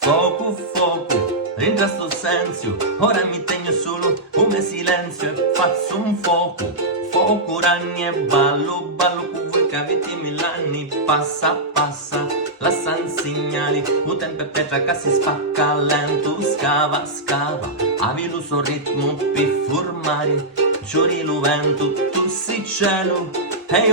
Foco, foco, entra sto senso, ora mi tegno solo come silenzio e faccio un foco. Foco, ragni e ballo, ballo con voi che avete 1000 anni. Passa, passa, lassan segnali, o tempo è petra che si spacca lento. Scava, scava, avi lo so ritmo per formare. Giori lo vento, tu sei cielo, e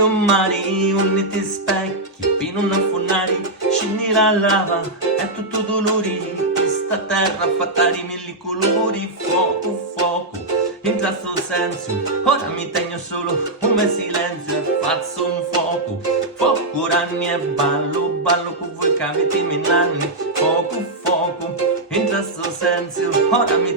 un mare, uniti specchi, pino una fonari, scegli la lava, è tutto dolori, questa terra fatta di 1000 colori. Fuoco, fuoco, entra sto senso, ora mi tegno solo come silenzio e faccio un fuoco. Fuoco, ragni e ballo, ballo con voi che avete 1000 anni. Fuoco, fuoco, entra sto senso, ora mi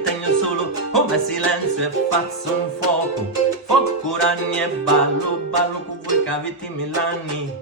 tegno solo come silenzio e faccio un fuoco. Fuoco, ragni e ballo, ballo con voi che avete 1000 anni.